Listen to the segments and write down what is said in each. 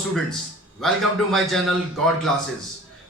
Students, welcome to my channel God classes.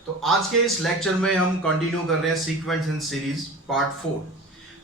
तो आज के इस लेक्चर में हम कंटिन्यू कर रहे हैं सीक्वेंस इन सीरीज पार्ट 4।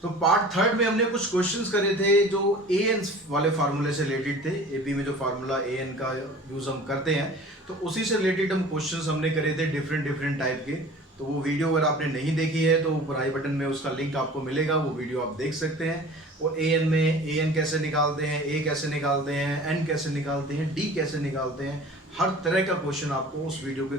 तो पार्ट थर्ड में हमने कुछ क्वेश्चंस करे थे जो ए एन वाले फार्मूले से रिलेटेड थे। एपी में जो फार्मूला ए एन का यूज हम करते हैं तो उसी से रिलेटेड हम क्वेश्चंस हमने करे थे डिफरेंट टाइप के। तो वो वीडियो अगर आपने नहीं देखी है तो ऊपर आई बटन में उसका लिंक आपको मिलेगा, वो वीडियो आप देख सकते हैं। और ए एन में ए एन कैसे निकालते हैं, ए कैसे निकालते हैं, एन कैसे निकालते हैं, डी कैसे निकालते हैं, हर तरह का क्वेश्चन आपको उस वीडियो के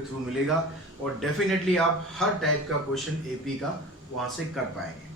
थ्रू मिलेगा और डेफिनेटली आप हर टाइप का क्वेश्चन एपी का वहाँ से कर पाएंगे।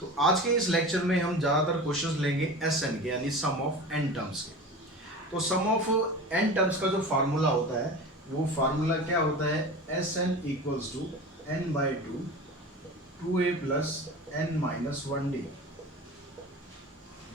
तो आज के इस लेक्चर में हम ज़्यादातर क्वेश्चंस लेंगे एस एन के, यानी सम ऑफ एन टर्म्स के। तो सम ऑफ एन टर्म्स का जो फार्मूला होता है वो फार्मूला क्या होता है, S N equals to N by two A plus N minus 1d।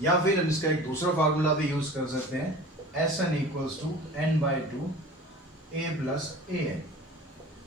या फिर हम इसका एक दूसरा फार्मूला भी यूज कर सकते हैं, S N equals to N by two A plus A N.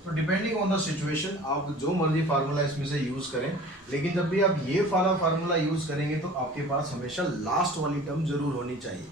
तो डिपेंडिंग ऑन द सिचुएशन आप जो मर्जी फार्मूला इसमें से यूज करें, लेकिन जब भी आप ये वाला फार्मूला यूज करेंगे तो आपके पास हमेशा लास्ट वाली टर्म जरूर होनी चाहिए।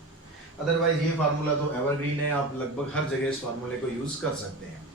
अदरवाइज ये फार्मूला तो एवरग्रीन है, आप लगभग हर जगह इस फार्मूले को यूज कर सकते हैं।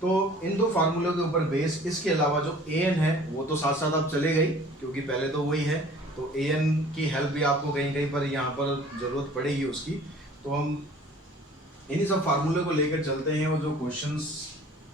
तो इन दो फार्मूलों के ऊपर बेस, इसके अलावा जो ए एन है वो तो साथ साथ आप चले गई क्योंकि पहले तो वही है, तो ए एन की हेल्प भी आपको कहीं कहीं पर यहाँ पर जरूरत पड़ेगी उसकी। तो हम इन्हीं सब फार्मूले को लेकर चलते हैं और जो क्वेश्चंस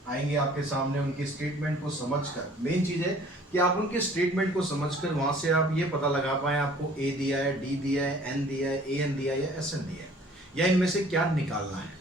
आएंगे आपके सामने उनकी स्टेटमेंट को समझकर, मेन चीज़ है कि आप उनके स्टेटमेंट को समझकर वहाँ से आप ये पता लगा पाएँ आपको ए दिया है, डी दिया है, एन दिया है, ए एन दिया है या एस एन दिया है, या इनमें से क्या निकालना है।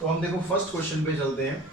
तो हम देखो फर्स्ट क्वेश्चन पे चलते हैं।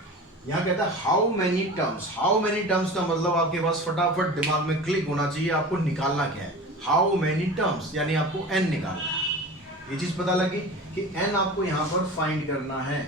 यहाँ कहता है how many terms. How many terms का मतलब आपके पास फटाफट दिमाग में क्लिक होना चाहिए, आपको निकालना क्या है। हाउ मेनी टर्म्स यानी आपको एन निकालना है। ये चीज पता लगी कि एन आपको यहाँ पर फाइंड करना है।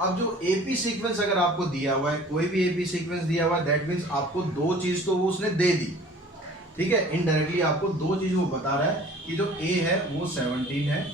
अब जो एपी सीक्वेंस अगर आपको दिया हुआ है, कोई भी एपी सीक्वेंस दिया हुआ है, दैट मीन्स आपको दो चीज तो वो उसने दे दी, ठीक है। इनडायरेक्टली आपको दो चीज वो बता रहा है कि जो ए है वो 17 है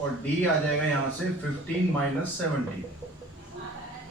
और डी आ जाएगा यहाँ से 15 माइनस 17।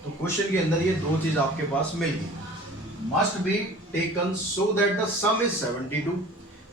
तो क्वेश्चन के अंदर ये दो चीज आपके पास मिल गई। Must be taken so that the some is 72।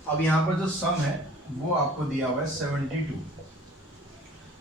अब यहाँ पर जो सम है वो आपको दिया हुआ है 72।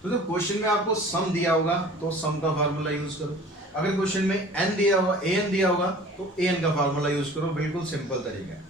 तो जब क्वेश्चन में आपको सम दिया होगा तो सम का फार्मूला यूज करो। अगर क्वेश्चन में एन दिया होगा, ए एन दिया होगा तो ए एन का फार्मूला यूज करो। बिल्कुल सिंपल तरीका है।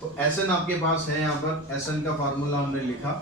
तो एस एन आपके पास है, यहाँ पर एस एन का फार्मूला हमने लिखा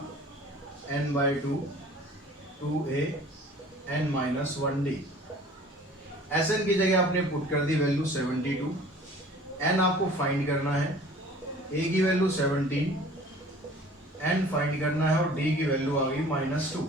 N by two A N minus 1d। S N की जगह आपने पुट कर दी वैल्यू 72। एन आपको फाइंड करना है, ए की वैल्यू 17, एन फाइंड करना है और डी की वैल्यू आ गई -2।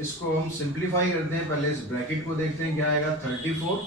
इसको हम सिंप्लीफाई करते हैं। पहले इस ब्रैकेट को देखते हैं क्या आएगा, 34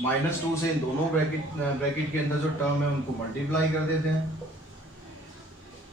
-2 से इन दोनों ब्रैकेट के अंदर जो टर्म है उनको मल्टीप्लाई कर देते हैं।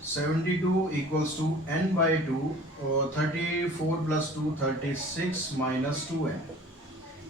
72 इक्वल्स टू एन बाई 2 और 34 प्लस 2 36 माइनस 2 है।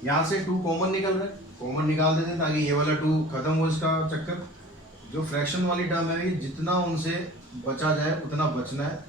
यहाँ से 2 कॉमन निकल रहा है, कॉमन निकाल देते हैं ताकि ये वाला 2 खत्म हो इसका चक्कर। जो फ्रैक्शन वाली टर्म है जितना उनसे बचा जाए उतना बचना है,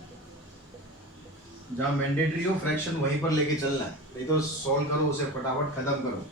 जहाँ मैंडेटरी हो फ्रैक्शन वहीं पर लेके चलना है, नहीं तो सॉल्व करो उसे फटाफट खत्म करो।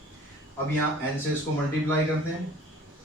अब यहाँ एन से इसको मल्टीप्लाई करते हैं,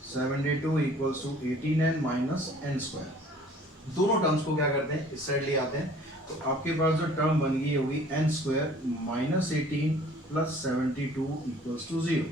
72 equals to 18n minus N square. दोनों टर्म्स को क्या करते हैं, इस साइड ले आते हैं। तो आपके पास जो टर्म बन गई होगी N square minus 18 plus 72 equals to 0।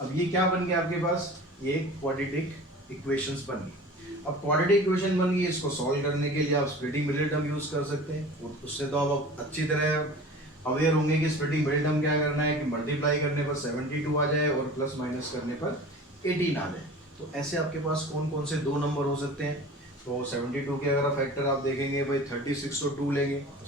अब ये क्या बन गया आपके पास, ये क्वाड्रेटिक इक्वेशंस बन गई। अब क्वाड्रेटिक इक्वेशन बन गई, इसको सॉल्व करने के लिए आप स्प्लिटिंग मिडिल टर्म यूज कर सकते हैं। उससे तो आप अच्छी तरह अवेयर होंगे कि स्प्लिटिंग मिडिल टर्म क्या करना है कि मल्टीप्लाई करने पर 72 आ जाए और प्लस माइनस करने पर 18 आ जाए। तो ऐसे आपके पास कौन कौन से दो नंबर हो सकते हैं। तो 72 के अगर फैक्टर आप देखेंगे भाई 36 और 2 लेंगे तो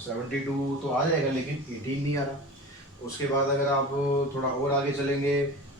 72 तो आ जाएगा लेकिन 18 नहीं आ रहा। उसके बाद अगर आप थोड़ा और आगे चलेंगे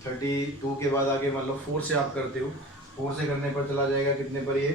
32 के बाद आगे मतलब 4 से आप करते हो, 4 से करने पर चला जाएगा कितने पर, ये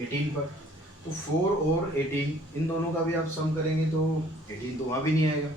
18 पर। तो 4 और 18 इन दोनों का भी आप सम करेंगे तो 18 तो वहाँ भी नहीं आएगा।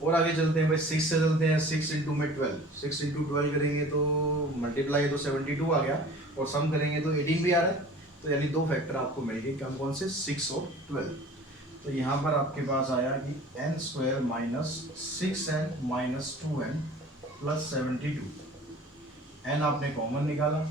और आगे चलते हैं भाई 6 से चलते हैं, 6 इंटू में 12, 6 इंटू 12 करेंगे तो मल्टीप्लाई तो 72 आ गया और सम करेंगे तो 18 भी आ रहा है। तो यानी दो फैक्टर आपको मिल गए, कौन कौन से, 6 और 12। तो यहाँ पर आपके पास आया कि N square minus 6n minus 2n plus 72। N आपने कॉमन निकाला,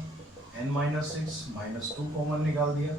n माइनस 6 माइनस 2 कॉमन निकाल दिया।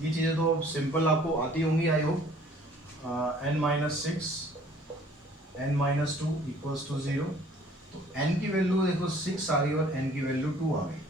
ये चीज़ें तो सिंपल आपको आती होंगी I hope. n minus 6 n minus two equals to 0। तो n की वैल्यू देखो 6 आ गई और n की वैल्यू 2 आ गई।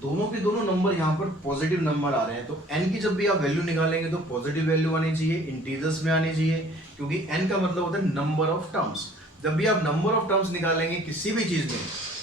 दोनों के दोनों नंबर यहाँ पर पॉजिटिव नंबर आ रहे हैं, तो n की जब भी आप वैल्यू निकालेंगे तो पॉजिटिव वैल्यू आनी चाहिए, इंटीजर्स में आनी चाहिए, क्योंकि n का मतलब होता है नंबर ऑफ टर्म्स। जब भी आप नंबर ऑफ टर्म्स निकालेंगे किसी भी चीज में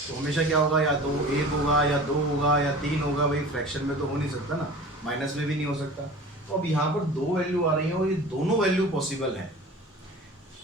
तो हमेशा क्या होगा, या तो 1 होगा या 2 होगा या 3 होगा। भाई फ्रैक्शन में तो हो नहीं सकता ना, माइनस में भी नहीं हो सकता। तो अब यहाँ पर दो वैल्यू आ रही है और ये दोनों वैल्यू पॉसिबल है।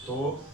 तो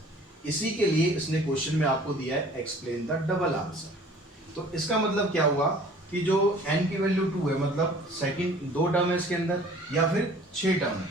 इसी के लिए इसने क्वेश्चन में आपको दिया है एक्सप्लेन द डबल आंसर। तो इसका मतलब क्या हुआ कि जो n की वैल्यू 2 है, मतलब सेकंड 2 टर्म है इसके अंदर या फिर 6 टर्म है,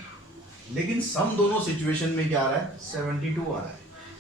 लेकिन सम दोनों सिचुएशन में क्या आ रहा है, 72 आ रहा है।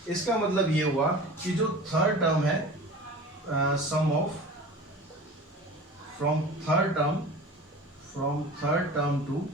इसका मतलब ये हुआ कि जो थर्ड टर्म है, sum of from third term to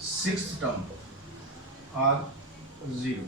sixth term are 0।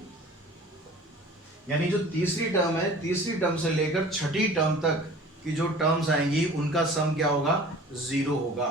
यानी जो तीसरी टर्म है, तीसरी टर्म से लेकर छठी टर्म तक की जो टर्म्स आएंगी उनका सम क्या होगा, 0 होगा।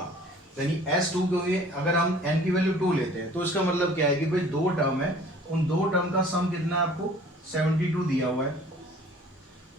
यानी S2 के लिए अगर हम n की वैल्यू 2 लेते हैं तो इसका मतलब क्या है कि भाई दो टर्म है, उन दो टर्म का सम कितना है, आपको 72 दिया हुआ है।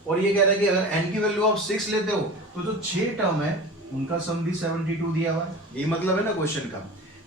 और ये कह रहा है कि अगर n की वैल्यू आप 6 लेते हो तो जो 6 टर्म है उनका सम भी 72 दिया हुआ है। यही मतलब है ना क्वेश्चन का।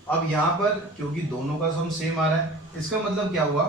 अब यहाँ पर क्योंकि दोनों का सम सेम आ रहा है, इसका मतलब क्या हुआ,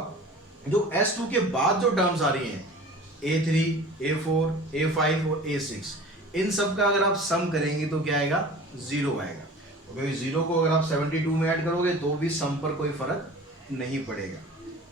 जो S2 के बाद जो टर्म्स आ रही हैं A3, A4, A5 और A6, इन सब का अगर आप सम करेंगे तो क्या आएगा, 0 आएगा। क्योंकि 0 को अगर आप 72 में ऐड करोगे तो भी सम पर कोई फर्क नहीं पड़ेगा।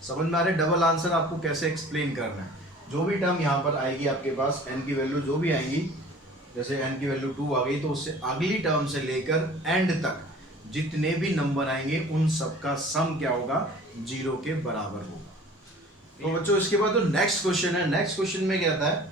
समझ में आ रहा है डबल आंसर आपको कैसे एक्सप्लेन करना है। जो भी टर्म यहाँ पर आएगी आपके पास, n की वैल्यू जो भी आएंगी, जैसे n की वैल्यू 2 आ गई तो उससे अगली टर्म से लेकर एंड तक जितने भी नंबर आएंगे उन सबका सम क्या होगा, 0 के बराबर होगा। तो बच्चों इसके बाद जो नेक्स्ट क्वेश्चन है, नेक्स्ट क्वेश्चन में क्या आता है,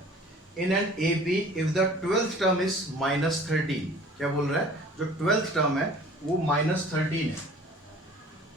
in an AP if the 12th term is -13। क्या बोल रहा है, जो 12th टर्म है वो -13 है।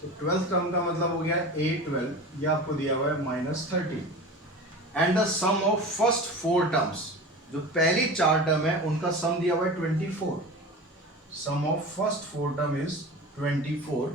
तो 12th टर्म का मतलब हो गया A12, ये आपको दिया हुआ है -13। And the sum of first 4 terms, जो पहली 4 टर्म है उनका सम दिया हुआ है 24। Sum of first 4 term is 24।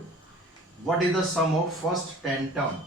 What is the sum of first 10 term.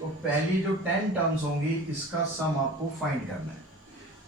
तो पहली जो 10 टर्म्स होंगी इसका सम आपको फाइंड करना है।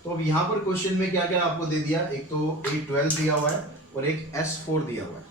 तो अब यहाँ पर क्वेश्चन में क्या क्या आपको दे दिया, एक तो A12 दिया हुआ है और एक S4 दिया हुआ है।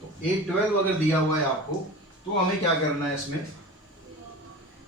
तो A12 अगर दिया हुआ है आपको तो हमें क्या करना है, इसमें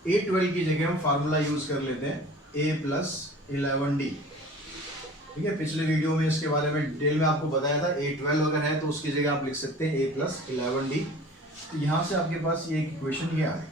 A12 की जगह हम फार्मूला यूज कर लेते हैं A+11D। ठीक है, पिछले वीडियो में इसके बारे में डिटेल में आपको बताया था। A12 अगर है तो उसकी जगह आप लिख सकते हैं A+11D। तो यहाँ से आपके पास ये इक्वेशन ये आ है।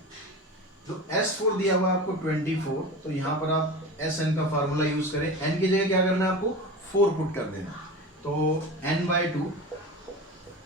तो S4 दिया हुआ है आपको 24, तो यहाँ पर आप Sn का फार्मूला यूज करें। n की जगह क्या करना है, आपको 4 पुट कर देना। तो n/2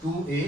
2a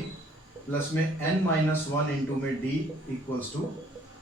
प्लस में n-1 इंटू में d इक्वल्स टू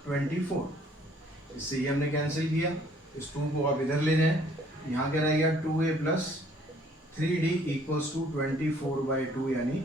24। इससे ये हमने कैंसिल किया, इस 2 को आप इधर ले जाएं, यहाँ क्या रहेगा 2a plus 3d equals to 24/2 यानी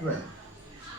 12।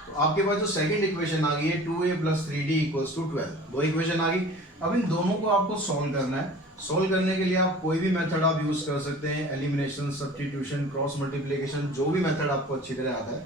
तो आपके पास जो सेकंड इक्वेशन आ गई है 2a plus 3d equals to 12, दो इक्वेशन आ गई। अब इन दोनों को आपको सॉल्व करना है। सॉल्व करने के लिए आप कोई भी मेथड आप यूज कर सकते हैं, एलिमिनेशन, सब्स्टिट्यूशन, क्रॉस मल्टीप्लिकेशन, जो भी मेथड आपको अच्छी तरह आता है।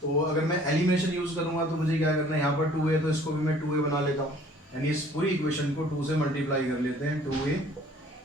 तो अगर मैं एलिमिनेशन यूज करूंगा तो मुझे क्या करना है, यहाँ पर 2a तो इसको भी मैं 2a बना लेता हूँ, यानी इस पूरी इक्वेशन को 2 से मल्टीप्लाई कर लेते हैं। 2a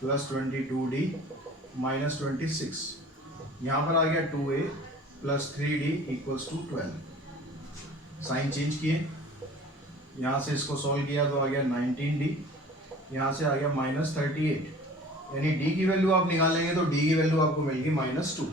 प्लस 22d माइनस 26, यहाँ पर आ गया 2a plus 3d equals to 12। Sign change किए, यहाँ से इसको सॉल्व किया तो आ गया 19d, यहाँ से आ गया -38। यानी d की वैल्यू आप निकालेंगे तो d की वैल्यू आपको मिलेगी -2।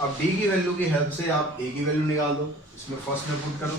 अब d की वैल्यू की हेल्प से आप a की वैल्यू निकाल दो, इसमें फर्स्ट में पुट करो।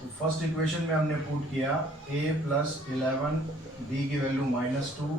तो फर्स्ट इक्वेशन में हमने पुट किया a प्लस 11 d की वैल्यू -2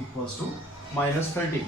इक्वल्स टू -30।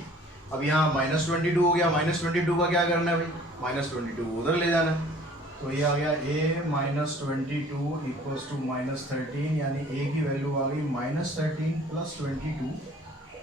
अब यहाँ -22 हो गया, -22 का क्या करना है भाई, -22 उधर ले जाना है। तो ये आ गया a-22 इक्वल्स टू -13, यानी a की वैल्यू आ गई -13 प्लस 22,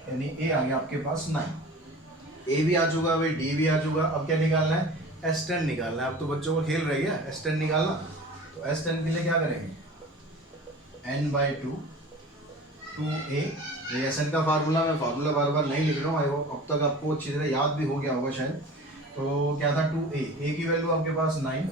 यानी a आ गया आपके पास 9। a भी आ चुका भाई, d भी आ चुका। अब क्या निकालना है, S10 निकालना है। अब तो बच्चों को खेल रही है S10 निकालना। तो S10 के लिए क्या करेंगे, n/2 2a। ये Sn का फार्मूला, मैं फार्मूला बार बार नहीं लिख रहा हूँ, आई होप अब तक आपको अच्छी तरह याद भी हो गया होगा शायद। तो क्या था 2a, a की वैल्यू आपके पास 9,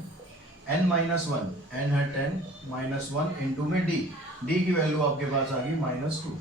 n-1, n है 10 -1 इंटू में d, d की वैल्यू आपके पास आ गई -2।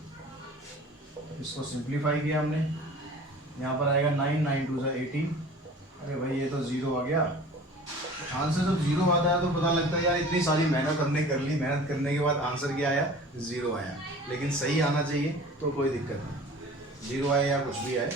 इसको सिंप्लीफाई किया हमने, यहाँ पर आएगा 9, 9 2 18। अरे भाई ये तो ज़ीरो आ गया। आंसर जब ज़ीरो आता है तो पता लगता है यार इतनी सारी मेहनत हमने कर ली, मेहनत करने के बाद आंसर क्या आया, ज़ीरो आया। लेकिन सही आना चाहिए तो कोई दिक्कत नहीं, ज़ीरो आए या कुछ भी आए,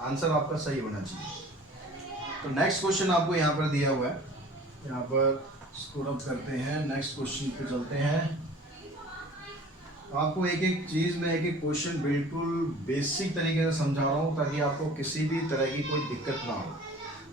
आंसर आपका सही होना चाहिए। तो नेक्स्ट क्वेश्चन आपको यहाँ पर दिया हुआ है, यहाँ पर स्क्रॉल अप करते हैं, नेक्स्ट क्वेश्चन पे चलते हैं। आपको एक एक चीज़ में एक एक क्वेश्चन बिल्कुल बेसिक तरीके से समझा रहा हूँ ताकि आपको किसी भी तरह की कोई दिक्कत ना हो।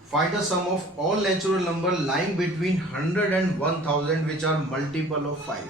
Find the sum of all natural number lying between 100 and 1000 which are multiple of 5।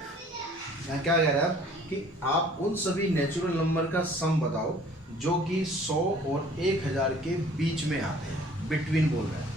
यहाँ क्या कह रहा है कि आप उन सभी नेचुरल नंबर का सम बताओ जो कि 100 और 1000 के बीच में आते हैं, बिटवीन बोल रहा है।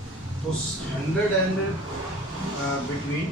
तो 100 एंड बिटवीन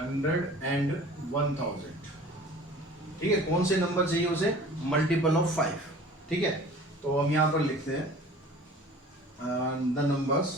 100 एंड 1000, ठीक है। कौन से नंबर चाहिए उसे, मल्टीपल ऑफ 5, ठीक है। तो हम यहाँ पर लिखते हैं द नंबर्स।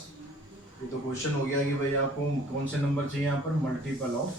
ये तो क्वेश्चन हो गया कि भाई आपको कौन से नंबर चाहिए, यहाँ पर मल्टीपल ऑफ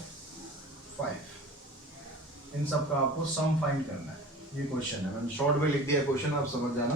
5, इन सब का आपको सम फाइंड करना है, ये क्वेश्चन है। मैंने शॉर्ट में लिख दिया क्वेश्चन, आप समझ जाना।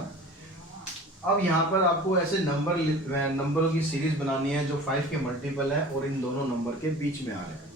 अब यहाँ पर आपको ऐसे नंबरों की सीरीज बनानी है जो 5 के मल्टीपल है और इन दोनों नंबर के बीच में आ रहे हैं।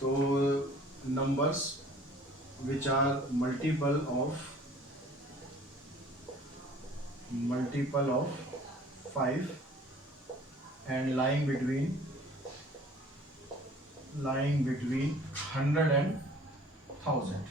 तो numbers which are multiple of 5 and lying between 100 and 1000।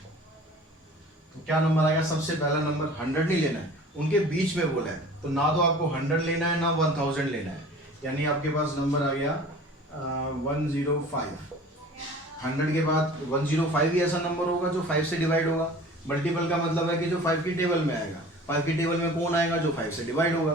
तो क्या नंबर आएगा, सबसे पहला नंबर 100 नहीं लेना है, उनके बीच में बोला है, तो ना तो आपको 100 लेना है ना 1000 लेना है, यानी आपके पास नंबर आ गया 105। 100 के बाद 105 ही ऐसा नंबर होगा जो 5 से डिवाइड होगा। मल्टीपल का मतलब है कि जो 5 की टेबल में आएगा, 5 की टेबल में कौन आएगा, जो 5 से डिवाइड होगा।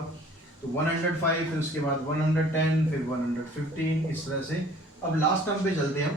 तो 105, फिर उसके बाद 110, फिर 115, इस तरह से। अब लास्ट टर्म पे चलते हैं हम,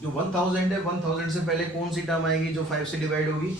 जो 1000 है, 1000 से पहले कौन सी टर्म आएगी जो 5 से डिवाइड होगी,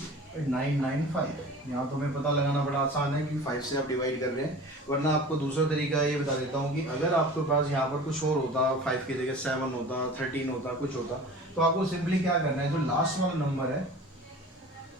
995। यहाँ तो हमें पता लगाना बड़ा आसान है कि 5 से आप डिवाइड कर रहे हैं, वरना आपको दूसरा तरीका ये बता देता हूँ कि अगर आपके पास यहाँ पर कुछ और होता, 5 की जगह 7 होता, 13 होता, कुछ होता, तो आपको सिंपली क्या करना है, जो लास्ट वाला नंबर है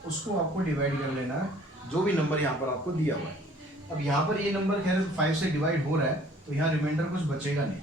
उसको आपको डिवाइड कर लेना है, जो भी नंबर यहाँ पर आपको दिया हुआ है। अब यहाँ पर ये नंबर खैर 5 से डिवाइड हो रहा है, तो यहाँ रिमाइंडर कुछ बचेगा नहीं,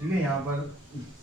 ठीक है। यहाँ पर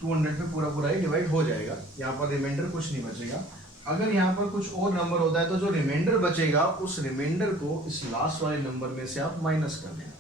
200 पे पूरा पूरा ही डिवाइड हो जाएगा, यहाँ पर रिमाइंडर कुछ नहीं बचेगा। अगर यहाँ पर कुछ और नंबर होता है तो जो रिमाइंडर बचेगा उस रिमाइंडर को इस लास्ट वाले नंबर में से आप माइनस कर देना,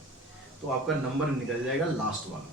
तो आपका नंबर निकल जाएगा लास्ट वाला,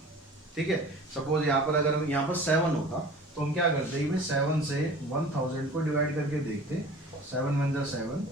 ठीक है। सपोज यहाँ पर अगर यहाँ पर 7 होता तो हम क्या करते हैं, 7 से 1000 को डिवाइड करके देखते, 7 1 जा 7,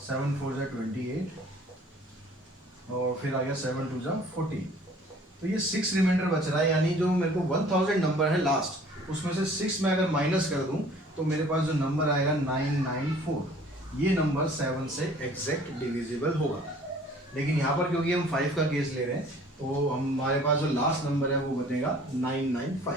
7 4 जा 28, और फिर आ गया 7 2 जा 14। तो ये 6 रिमाइंडर बच रहा है, यानी जो मेरे को 1000 नंबर है लास्ट, उसमें से 6 में अगर माइनस कर दूं तो मेरे पास जो नंबर आएगा 994, ये नंबर 7 से एग्जैक्ट डिविजिबल होगा। लेकिन यहाँ पर क्योंकि हम 5 का केस ले रहे हैं तो हमारे पास जो लास्ट नंबर है वो बनेगा 995।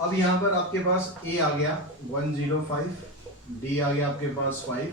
अब यहाँ पर आपके पास A आ गया 105, D आ गया आपके पास 5,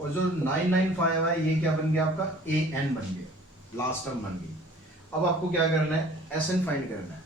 और जो 995 है ये क्या बन गया आपका AN बन गया, लास्ट टर्म बन गई। अब आपको क्या करना है, SN फाइंड करना है।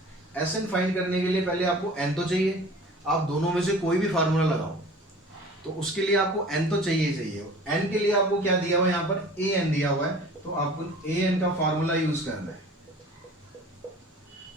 SN फाइंड करने के लिए पहले आपको N तो चाहिए, आप दोनों में से कोई भी फार्मूला लगाओ, तो उसके लिए आपको N तो चाहिए ही चाहिए। N के लिए आपको क्या दिया हुआ है, यहाँ पर AN दिया हुआ है, तो आपको AN का फार्मूला यूज करना है।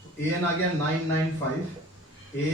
तो AN आ गया 995, A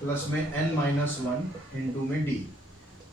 प्लस में N माइनस 1 इंटू में D,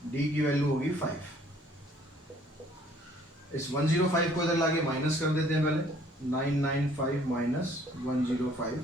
D की वैल्यू होगी 5। इस 105 को इधर लाके माइनस कर देते हैं पहले, 995 माइनस 105,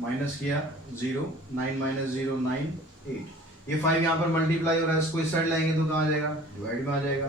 माइनस किया 0, 9 माइनस 0 9 8। ये 5 यहाँ पर मल्टीप्लाई हो रहा है, इसको इस साइड लाएंगे तो कहाँ आ जाएगा, डिवाइड में आ जाएगा।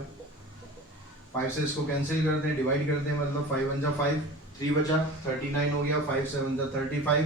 5 से इसको कैंसिल करते हैं, डिवाइड करते हैं, मतलब 5 1 जा 5, 3 बचा 39 हो गया, 5 7 जा 35,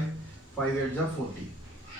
5 8 जा 40।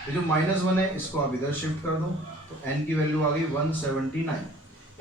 ये जो -1 है इसको आप इधर शिफ्ट कर दो, तो n की वैल्यू आ गई 179,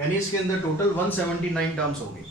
यानी इसके अंदर टोटल 179 टर्म्स हो गई।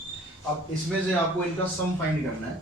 अब इसमें से आपको इनका सम फाइंड करना है,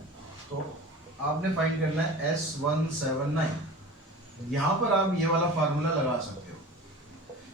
तो आपने फाइंड करना है S179। यहाँ पर आप ये वाला फार्मूला लगा सकते हो,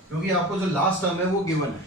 क्योंकि आपको जो लास्ट टर्म है वो गिवन है।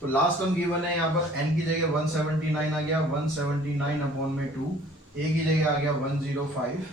तो लास्ट टर्म गिवन है, यहाँ पर n की जगह 179 आ गया, 179 अपॉन में 2, a की जगह आ गया 105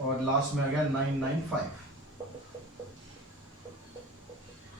और लास्ट में आ गया 995।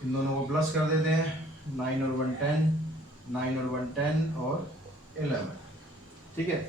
इन दोनों को प्लस कर देते हैं, 9 और 1 10, 9 और 1 10 और 11, ठीक है।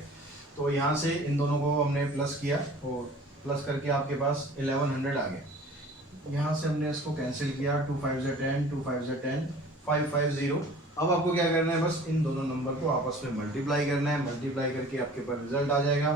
तो यहाँ से इन दोनों को हमने प्लस किया और प्लस करके आपके पास 1100 आ गया। यहाँ से हमने इसको कैंसिल किया, 2 5 से 10, 2 5 से 10, 5 5 0। अब आपको क्या करना है, बस इन दोनों नंबर को आपस में मल्टीप्लाई करना है, मल्टीप्लाई करके आपके पास रिजल्ट आ जाएगा।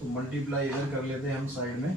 तो मल्टीप्लाई इधर कर लेते हैं हम साइड में।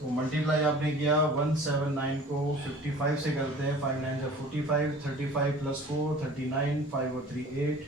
तो मल्टीप्लाई आपने किया 179 को 55 से करते हैं, 5 9 45, 35 प्लस 4 39, 5 और 3 8,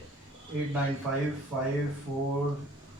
8 9 5 5 4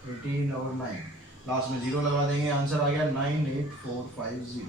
18 और 9, लास्ट में 0 लगा देंगे, आंसर आ गया 98450।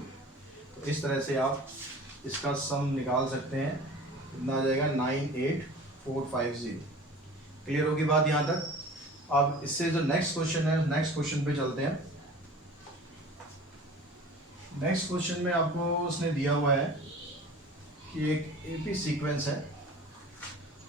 तो इस तरह से आप इसका सम निकाल सकते हैं, कितना आ जाएगा 98450। क्लियर होगी बात यहाँ तक। अब इससे जो नेक्स्ट क्वेश्चन है, नेक्स्ट क्वेश्चन पे चलते हैं। नेक्स्ट क्वेश्चन में आपको उसने दिया हुआ है कि एक एपी सीक्वेंस है,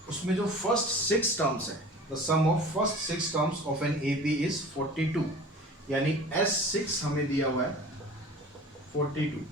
उसमें जो फर्स्ट 6 टर्म्स है, the sum of first 6 terms of an AP is 42, यानी S6 हमें दिया हुआ है 42।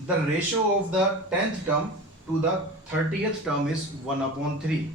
The ratio of the 10th term to the 30th term is 1/3।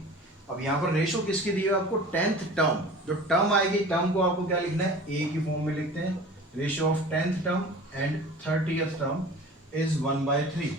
अब यहाँ पर रेशियो किसकी दी है आपको, 10th टर्म, जो टर्म आएगी टर्म को आपको क्या लिखना है, ए की फॉर्म में लिखते हैं। Ratio of 10th term and 30th term is 1/3।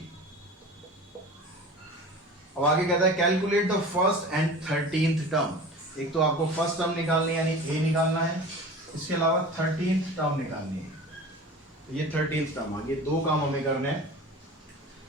अब आगे कहता है calculate the first and 13th term. एक तो आपको फर्स्ट टर्म निकालनी है यानी ए निकालना है, इसके अलावा 13th टर्म निकालनी है, तो ये 13th टर्म आ, ये दो काम हमें करने हैं।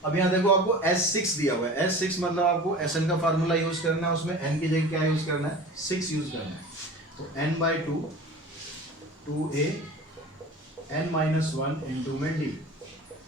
अब यहाँ देखो आपको S6 दिया हुआ है, S6 मतलब आपको Sn का फार्मूला यूज करना है, उसमें n की जगह क्या यूज करना है, 6 यूज करना है। तो n/2 2a n-1 इंटू में d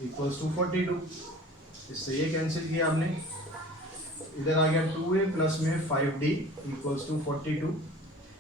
इक्वल्स टू 42। इससे ये कैंसिल किया आपने, इधर आ गया 2a प्लस में 5d इक्वल्स टू 42।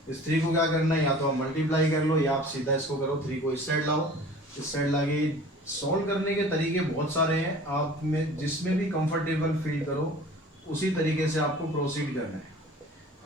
इस 3 को क्या करना है, या तो आप मल्टीप्लाई कर लो या आप सीधा इसको करो, 3 को इस साइड लाओ, इस साइड लाके सॉल्व करने के तरीके बहुत सारे हैं, आप में जिसमें भी कंफर्टेबल फील करो उसी तरीके से आपको प्रोसीड करना है।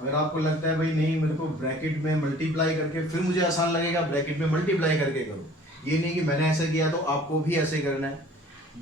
अगर आपको लगता है भाई नहीं मेरे को ब्रैकेट में मल्टीप्लाई करके फिर मुझे आसान लगेगा, ब्रैकेट में मल्टीप्लाई करके करो, ये नहीं कि मैंने ऐसा किया तो आपको भी ऐसे करना है।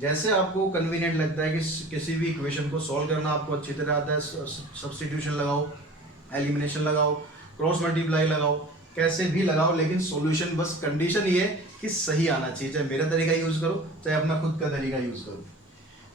जैसे आपको कन्वीनियंट लगता है कि किसी भी इक्वेशन को सॉल्व करना आपको अच्छी तरह आता है, सब्स्टिट्यूशन लगाओ, एलिमिनेशन लगाओ, क्रॉस मल्टीप्लाई लगाओ, कैसे भी लगाओ, लेकिन सॉल्यूशन बस कंडीशन ये है कि सही आना चाहिए, चाहे मेरा तरीका यूज करो चाहे अपना खुद का तरीका यूज करो।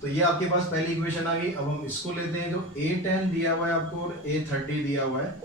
तो ये आपके पास पहली इक्वेशन आ गई। अब हम इसको लेते हैं, जो a10 दिया हुआ है आपको और a30 दिया हुआ है,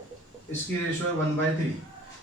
इसकी रेशियो है 1/3।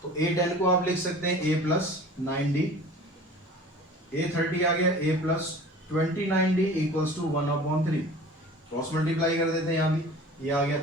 तो a10 को आप लिख सकते हैं a प्लस 9d, a30 आ गया a plus 29d equals to 1/3। Cross multiply कर देते हैं, यहाँ भी ये आ गया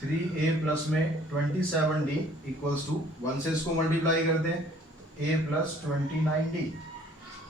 3a प्लस में 27d इक्वल्स टू 1 से इसको मल्टीप्लाई करते हैं, a प्लस 29d।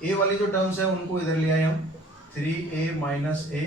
a वाली जो टर्म्स है उनको इधर ले आए हम, 3a minus a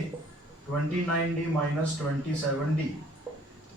29d minus 27d,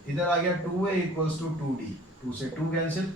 इधर आ गया 2a इक्वल्स टू 2d, 2 से 2 कैंसिल,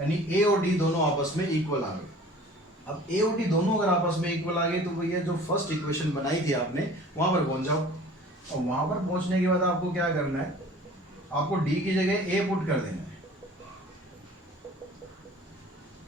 यानी a और d दोनों आपस में इक्वल आ गए। अब a और d दोनों अगर आपस में इक्वल आ गए तो भैया जो फर्स्ट इक्वेशन बनाई थी आपने वहां पर पहुंच जाओ, और वहां पर पहुंचने के बाद आपको क्या करना है, आपको d की जगह a पुट कर देना है,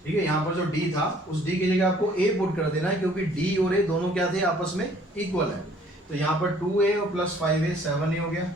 ठीक है। यहाँ पर जो d था उस d की जगह आपको a पुट कर देना है, क्योंकि d और a दोनों क्या थे, आपस में इक्वल है। तो यहाँ पर 2a और प्लस 5a 7a हो गया,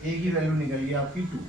a की वैल्यू निकल गई आपकी 2,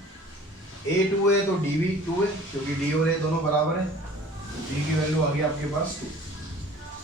a 2 है तो d भी 2 है, क्योंकि d और a दोनों बराबर है, तो d की वैल्यू आ गई आपके पास 2,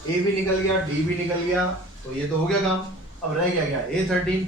a भी निकल गया d भी निकल गया, तो ये तो हो गया काम। अब रह गया a13,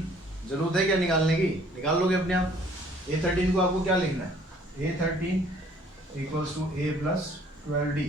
जरूरत है क्या निकालने की, निकाल लोगे अपने आप। a13 को आपको क्या लिखना है, a13 equals to a plus 12d,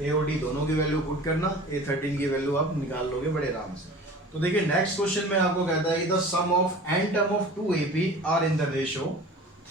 a और d दोनों की वैल्यू पुट करना, a13 की वैल्यू आप निकाल लोगे बड़े आराम से। तो देखिए नेक्स्ट क्वेश्चन में आपको कहता है the sum of n term of 2 AP are in the ratio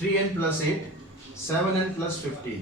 3n plus 8 7n plus 15,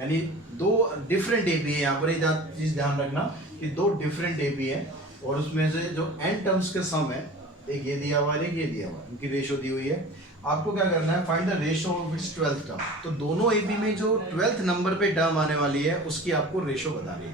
यानी दो डिफरेंट AP है, यहाँ पर एक चीज ध्यान रखना कि दो डिफरेंट AP है, और उसमें से जो n टर्म्स के सम है, एक ये दिया हुआ है एक ये दिया हुआ है, उनकी रेशियो दी हुई है। आपको क्या करना है, find the ratio of its 12th term. तो दोनों एपी में जो 12th नंबर पे टर्म आने वाली है उसकी आपको रेशियो बतानी है।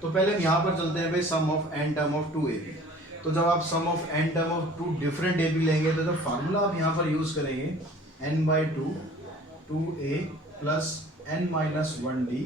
तो पहले हम यहाँ पर चलते हैं भाई, sum of n term of 2 AP। तो जब आप sum of n term of 2 different AP लेंगे तो जब फार्मूला आप यहाँ पर यूज करेंगे n/2 2a प्लस n-1d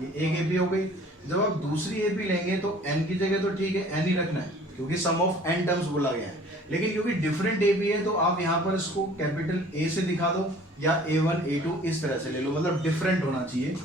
ये एक एपी हो गई। जब आप दूसरी एपी लेंगे तो एन की जगह तो ठीक है एन ही रखना है, क्योंकि सम ऑफ एन टर्म्स बोला गया है। लेकिन क्योंकि डिफरेंट एपी है तो आप यहाँ पर इसको कैपिटल ए से दिखा दो या A1 A2 इस तरह से ले लो, मतलब डिफरेंट होना चाहिए।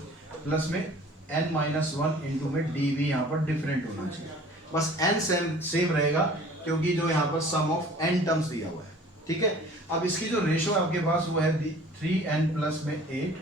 प्लस में n-1 इंटू में डी भी यहाँ पर डिफरेंट होना चाहिए। बस n सेम रहेगा, क्योंकि जो यहाँ पर सम ऑफ n टर्म्स दिया हुआ है। ठीक है, अब इसकी जो रेशो है आपके पास वो है 3n प्लस में 8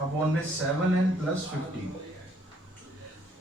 अपॉन में 7n प्लस 15।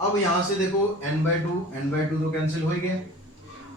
अब यहाँ से देखो n/2 तो कैंसिल हो ही गया।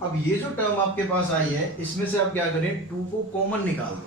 अब ये जो टर्म आपके पास आई है इसमें से आप क्या करें, 2 को कॉमन निकाल दो।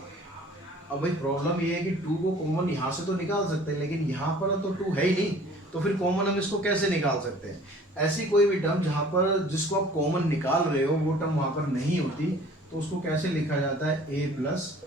अब भाई प्रॉब्लम ये है कि 2 को कॉमन यहाँ से तो निकाल सकते हैं, लेकिन यहाँ पर तो 2 है ही नहीं, तो फिर कॉमन हम इसको कैसे निकाल सकते हैं। ऐसी कोई भी टर्म जहाँ पर जिसको आप कॉमन निकाल रहे हो वो टर्म वहाँ पर नहीं होती, तो उसको कैसे लिखा जाता है, a plus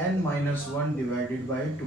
n-1 divided by 2।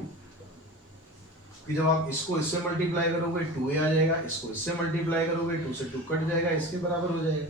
कि जब आप इसको इससे मल्टीप्लाई करोगे 2a आ जाएगा, इसको इससे मल्टीप्लाई करोगे 2 से 2 कट जाएगा, इसके बराबर हो जाएगा।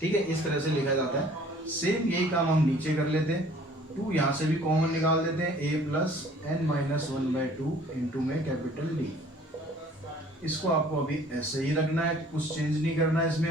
ठीक है, इस तरह से लिखा जाता है। सेम यही काम हम नीचे कर लेते हैं, 2 यहाँ से भी कॉमन निकाल देते हैं, a प्लस n-1/2 इंटू में कैपिटल D। इसको आपको अभी ऐसे ही रखना है, कुछ चेंज नहीं करना है इसमें,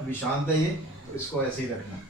अभी शांत है ये, इसको ऐसे ही रखना है।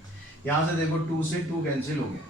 यहाँ से देखो 2 से 2 कैंसिल हो गया,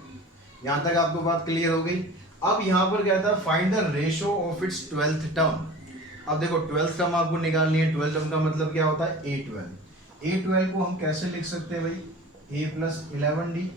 यहाँ तक आपको बात क्लियर हो गई। अब यहाँ पर क्या था, find the ratio of its 12th term. अब देखो 12th टर्म आपको निकालनी है, 12th टर्म का मतलब क्या होता है, a12 को हम कैसे लिख सकते हैं भाई, a प्लस 11d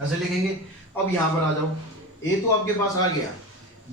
ऐसे लिखेंगे। अब यहाँ पर आ जाओ, a तो आपके पास आ गया,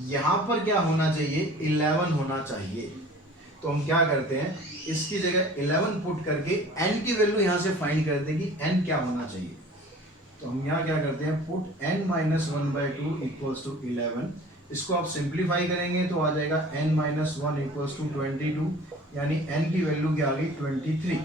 यहाँ पर क्या होना चाहिए, 11 होना चाहिए। तो हम क्या करते हैं, इसकी जगह 11 पुट करके n की वैल्यू यहाँ से फाइंड करते हैं कि n क्या होना चाहिए। तो हम यहाँ क्या करते हैं, पुट n-1/2 इक्वल्स टू 11। इसको आप सिंप्लीफाई करेंगे तो आ जाएगा n-1 इक्वल्स टू 22, यानी n की वैल्यू क्या आ गई, 23।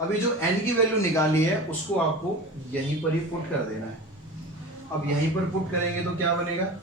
अभी जो n की वैल्यू निकाली है उसको आपको यहीं पर ही पुट कर देना है। अब यहीं पर पुट करेंगे तो क्या बनेगा,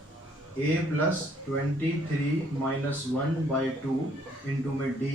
a प्लस 23-1/2 इंटू में d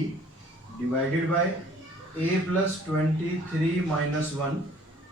divided by a plus 23-1,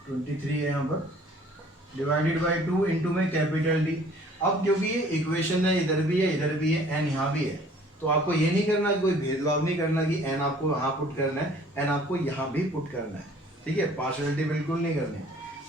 23 है यहाँ पर, डिवाइडेड बाय 2 इंटू में कैपिटल D। अब क्योंकि ये इक्वेशन है, इधर भी है इधर भी है, n यहाँ भी है, तो आपको ये नहीं करना, कोई भेदभाव नहीं करना कि n आपको यहाँ पुट करना है, n आपको यहाँ भी पुट करना है। ठीक है, पार्शियलिटी बिल्कुल नहीं करनी।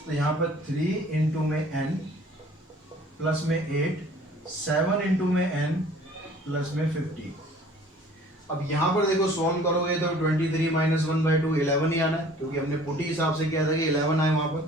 तो यहाँ पर 3 इंटू में n प्लस में 8, 7 इंटू में n प्लस में 50। अब यहाँ पर देखो सॉल्व करोगे तो 23-1/2 11 ही आना है, क्योंकि हमने पुट ही हिसाब से किया था कि 11 आए वहाँ पर।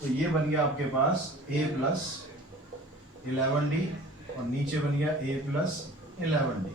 तो ये बन गया आपके पास a प्लस 11d और नीचे बन गया a प्लस 11d।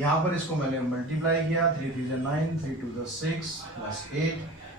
यहाँ पर इसको मैंने मल्टीप्लाई किया, 3 3 9, 3 2 6 प्लस 8,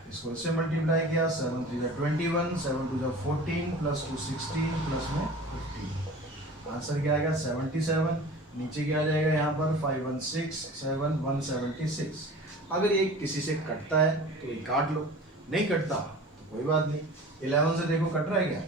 इसको इससे मल्टीप्लाई किया, 7 3 21, 7 2 14 प्लस 2 16 प्लस में 15। आंसर क्या आएगा, 77। नीचे क्या आ जाएगा यहाँ पर, 5 1 6 7 176। अगर ये किसी से कटता है तो ये काट लो, नहीं कटता तो कोई बात नहीं। 11 से देखो कट रहा है क्या,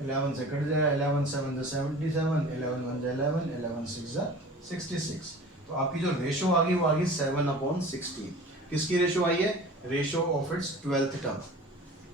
11 से कट जाएगा, 11 7 77, 11 1 11, 11 6 66। तो आपकी जो रेशो आ गई वो आ गई 7/16। किसकी रेशो आई है, ratio of its 12th term.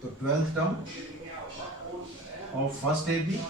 तो 12th term of first AP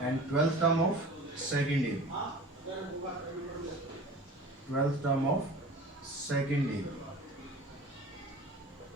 and 12th term of second AP, 12th term of second AP,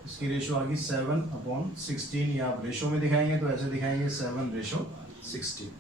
इसकी रेशो आ गई 7/16। या आप रेशो में दिखाएंगे तो ऐसे दिखाएंगे 7/16।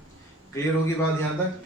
क्लियर होगी बात यहाँ तक।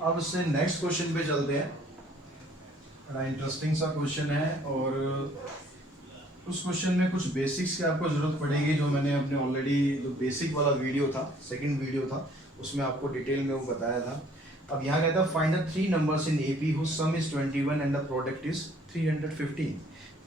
अब इससे नेक्स्ट क्वेश्चन पे चलते हैं। बड़ा इंटरेस्टिंग सा क्वेश्चन है और उस क्वेश्चन में कुछ बेसिक्स की आपको जरूरत पड़ेगी, जो मैंने अपने ऑलरेडी जो बेसिक वाला वीडियो था, सेकंड वीडियो था, उसमें आपको डिटेल में वो बताया था। अब यहाँ कहता है find the 3 numbers in AP whose sum is 21 and the product is 315।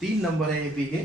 3 number है एपी के,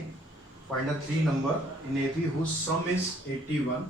find the 3 number in AP whose sum is 21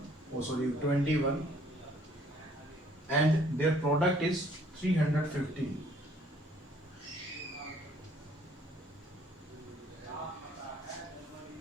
and their product is 315।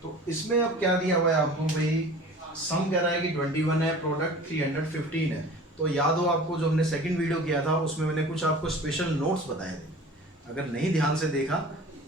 तो इसमें अब क्या दिया हुआ है आपको भाई, सम कह रहा है कि 21 है, प्रोडक्ट 315 है। तो याद हो आपको जो हमने सेकंड वीडियो किया था उसमें मैंने कुछ आपको स्पेशल नोट्स बताए थे। अगर नहीं ध्यान से देखा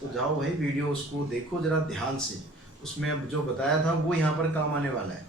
तो जाओ भाई वीडियो उसको देखो जरा ध्यान से, उसमें अब जो बताया था वो यहाँ पर काम आने वाला है।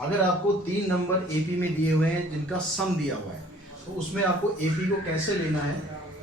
अगर आपको 3 नंबर एपी में दिए हुए हैं जिनका सम दिया हुआ है, तो उसमें आपको AP को कैसे लेना है,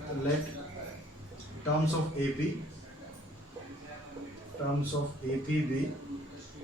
तो let terms of AP be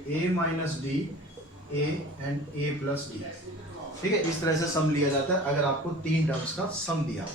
A minus D A and A plus D. ठीक है, इस तरह से सम लिया जाता है अगर आपको 3 टर्म्स का सम दिया हो।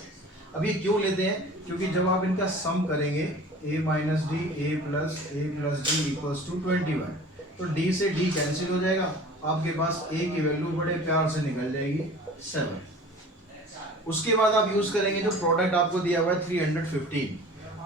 अब ये क्यों लेते हैं, क्योंकि जब आप इनका सम करेंगे A minus D A plus D equals to 21, तो D से D कैंसिल हो जाएगा, आपके पास A की वैल्यू बड़े प्यार से निकल जाएगी 7। उसके बाद आप यूज करेंगे जो प्रोडक्ट आपको दिया हुआ है 315।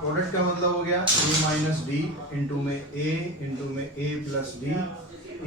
प्रोडक्ट का मतलब हो गया A माइनस डी इंटू में A plus D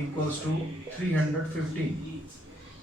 equals to 315।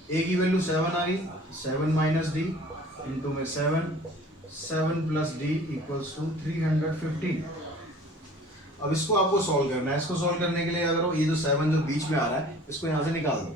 A की वैल्यू 7 आ गई, 7 माइनस डी इंटू में 7 प्लस डी इक्वल्स टू 315। अब इसको आपको सॉल्व करना है। इसको सॉल्व करने के लिए अगर ये जो 7 जो बीच में आ रहा है इसको यहाँ से निकाल दो,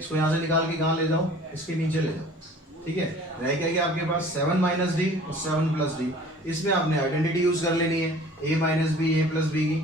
इसको यहाँ से निकाल के कहाँ ले जाओ, इसके नीचे ले जाओ। ठीक है, रह गया आपके पास 7 माइनस डी और 7 प्लस डी। इसमें आपने आइडेंटिटी यूज कर लेनी है A minus B A plus B की,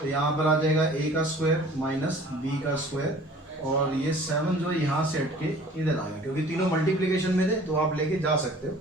तो यहाँ पर आ जाएगा A का स्क्वायर माइनस B का स्क्वायर, और ये 7 जो है यहाँ से हट के इधर आ गया, क्योंकि तीनों मल्टीप्लिकेशन में थे तो आप लेके जा सकते हो।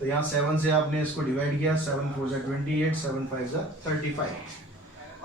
तो यहाँ 7 से आपने इसको डिवाइड किया, 7 4 जा 28, 7 5 जा 35।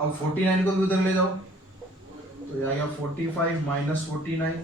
अब 49 को भी उधर ले जाओ, तो ये आ गया 45 माइनस 49।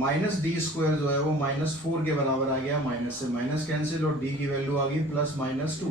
माइनस डी स्क्वायर जो है वो -4 के बराबर आ गया, माइनस से माइनस कैंसिल, और डी की वैल्यू आ गई +-2।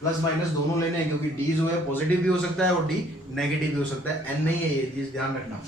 प्लस माइनस दोनों लेने हैं क्योंकि डी जो है पॉजिटिव भी हो सकता है और डी नेगेटिव भी हो सकता है, एन नहीं है ये चीज ध्यान रखना।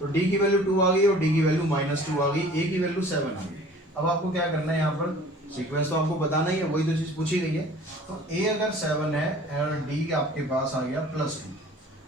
तो डी की वैल्यू 2 आ गई और डी की वैल्यू -2 आ गई, ए की वैल्यू 7 आ गई। अब आपको क्या करना है, यहाँ पर सीक्वेंस तो आपको बताना ही है, वही तो चीज पूछी गई है। तो ए अगर 7 है और डी आपके पास आ गया +2,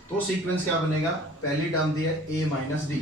तो सीक्वेंस क्या बनेगा, पहली टर्म दी है A minus D,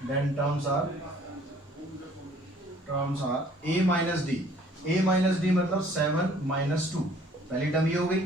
then terms are a minus D. a minus D मतलब 7 माइनस 2, पहली टर्म ये हो गई।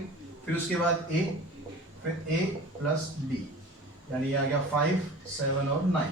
फिर उसके बाद a, फिर a प्लस d, यानी ये आ गया 5 7 और 9।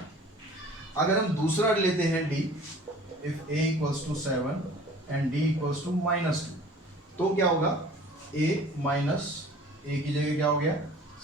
अगर हम दूसरा लेते हैं d, if a equals to 7 and d equals to -2, तो क्या होगा, a माइनस a की जगह क्या हो गया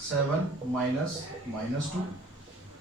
7 माइनस -2,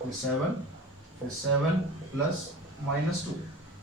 फिर 7 प्लस -2,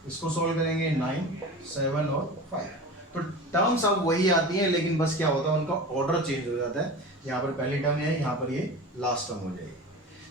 इसको सोल्व करेंगे 9 7 और 5। तो टर्म्स अब वही आती हैं, लेकिन बस क्या होता है उनका ऑर्डर चेंज हो जाता है। यहाँ पर पहली टर्म है, यहाँ पर ये लास्ट टर्म हो जाएगी।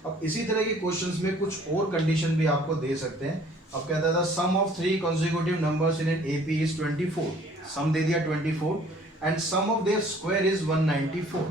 अब इसी तरह के क्वेश्चंस में कुछ और कंडीशन भी आपको दे सकते हैं। अब कहता था sum of 3 consecutive numbers in an AP is 24, sum दे दिया 24 and sum of their square is 194।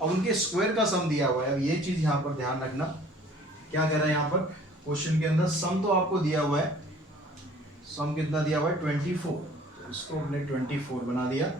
अब उनके स्क्वायर का सम दिया हुआ है। अब ये चीज यहाँ पर ध्यान रखना, क्या कह रहा है यहाँ पर क्वेश्चन के अंदर, सम तो आपको दिया हुआ है, सम कितना दिया हुआ है 24, इसको हमने 24 बना दिया,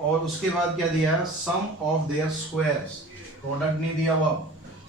और उसके बाद क्या दिया है, sum of there squares, product नहीं दिया हुआ,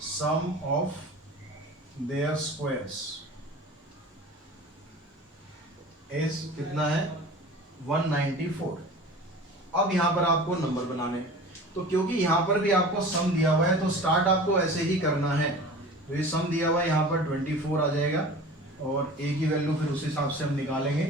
सम ऑफ देयर स्क्वायर्स इज कितना है 194। अब यहाँ पर आपको नंबर बनाने, तो क्योंकि यहाँ पर भी आपको सम दिया हुआ है तो स्टार्ट आपको ऐसे ही करना है। तो ये सम दिया हुआ है, यहाँ पर 24 आ जाएगा और a की वैल्यू फिर उस हिसाब से हम निकालेंगे।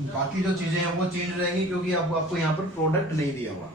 बाकी जो चीज़ें हैं वो चेंज रहेंगी क्योंकि आपको यहाँ पर प्रोडक्ट नहीं दिया हुआ।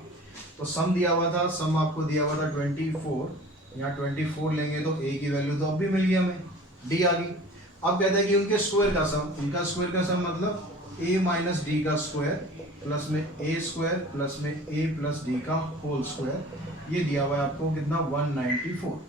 तो सम दिया हुआ था, सम आपको दिया हुआ था 24, यहाँ 24 लेंगे तो a की वैल्यू तो अब भी मिल गई हमें, d आ गई। अब कहते हैं कि उनके स्क्वायर का सम, उनका स्क्वायर का सम मतलब a माइनस डी का स्क्वायर प्लस में a स्क्वायर प्लस में a प्लस डी का होल स्क्वायर, ये दिया हुआ है आपको कितना 194।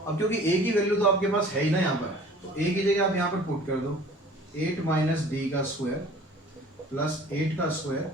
अब क्योंकि a की वैल्यू तो आपके पास है ही ना यहाँ पर, तो a की जगह आप यहाँ पर पुट कर दो 8 माइनस डी का स्क्वायर प्लस 8 का स्क्वायर,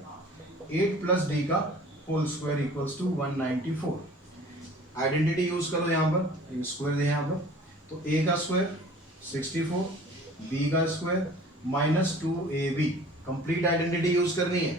8 प्लस डी का whole square equals to 194। Identity use करो यहाँ पर, स्क्वायर दे यहाँ पर, तो a का स्क्वायर 64, b का square minus 2ab, complete identity use करनी है।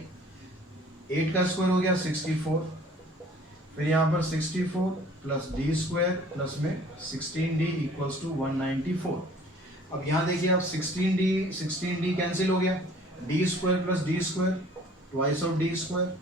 8 का स्क्वायर हो गया 64, फिर यहाँ पर 64 प्लस डी स्क्वायर प्लस में 16d इक्वल्स टू 194। अब यहाँ देखिए आप 16d कैंसिल हो गया, D square plus D square twice of D square,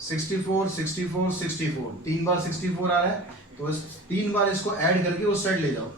64 64 64, 3 बार 64 आ रहा है तो 3 बार इसको ऐड करके उस साइड ले जाओ।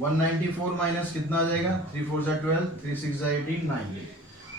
194 माइनस कितना आ जाएगा, 3 4 जा 12, 3 6 जा 18, 9।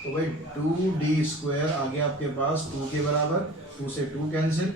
तो भाई 2d स्क्वायर आ गया आपके पास 2 के बराबर, 2 से 2 कैंसिल,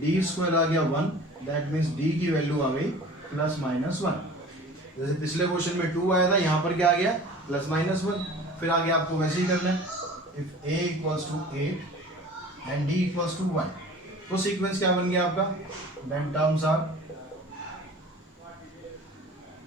d स्क्वायर आ गया 1, दैट मीन्स d की वैल्यू आ गई +-1। जैसे पिछले क्वेश्चन में 2 आया था, यहाँ पर क्या आ गया +-1। फिर आगे आपको वैसे ही करना है, if a equals to 8 and d equals to 1, तो सीक्वेंस क्या बन गया आपका, देन टर्म्स आर,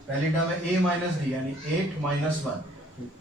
पहली टर्म है a माइनस डी यानी 8 माइनस 1,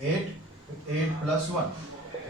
8 प्लस 1,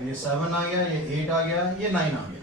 ये 7 आ गया, ये 8 आ गया, ये 9 आ गया।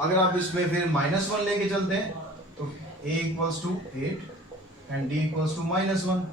अगर आप इसमें फिर -1 लेके चलते हैं तो a equals to 8 and d equals to -1,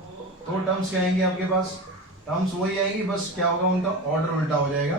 तो टर्म्स क्या आएंगे आपके पास, टर्म्स वही आएंगी, बस क्या होगा उनका ऑर्डर उल्टा हो जाएगा,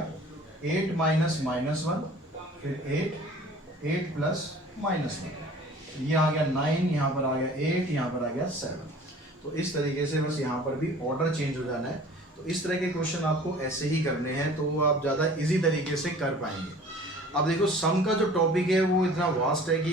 8 माइनस -1 फिर 8 प्लस -1, ये आ गया 9, यहाँ पर आ गया 8, यहाँ पर आ गया 7। तो इस तरीके से बस यहाँ पर भी ऑर्डर चेंज हो जाना है। तो इस तरह के क्वेश्चन आपको ऐसे ही करने हैं, तो आप ज़्यादा इजी तरीके से कर पाएंगे। अब देखो सम का जो टॉपिक है वो इतना वास्ट है कि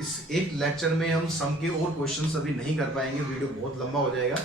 इस एक लेक्चर में हम सम के और क्वेश्चंस अभी नहीं कर पाएंगे, वीडियो बहुत लंबा हो जाएगा,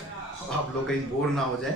आप लोग कहीं बोर ना हो जाए।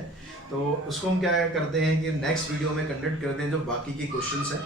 तो उसको हम क्या करते हैं कि नेक्स्ट वीडियो में कंडक्ट करते हैं जो बाकी के क्वेश्चंस हैं,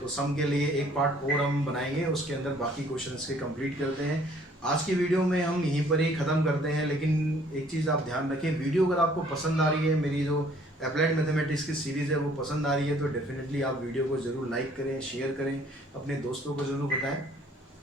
तो सम के लिए एक पार्ट और हम बनाएंगे, उसके अंदर बाकी क्वेश्चंस के कंप्लीट करते हैं। आज की वीडियो में हम यहीं पर ही ख़त्म करते हैं, लेकिन एक चीज़ आप ध्यान रखें, वीडियो अगर आपको पसंद आ रही है, मेरी जो अप्लाइड मैथमेटिक्स की सीरीज़ है वो पसंद आ रही है, तो डेफिनेटली आप वीडियो को ज़रूर लाइक करें, शेयर करें, अपने दोस्तों को ज़रूर बताएं,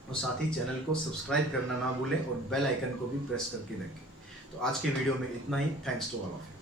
और साथ ही चैनल को सब्सक्राइब करना ना भूलें और बेल आइकन को भी प्रेस करके रखें। तो आज के वीडियो में इतना ही। Thanks to all of you.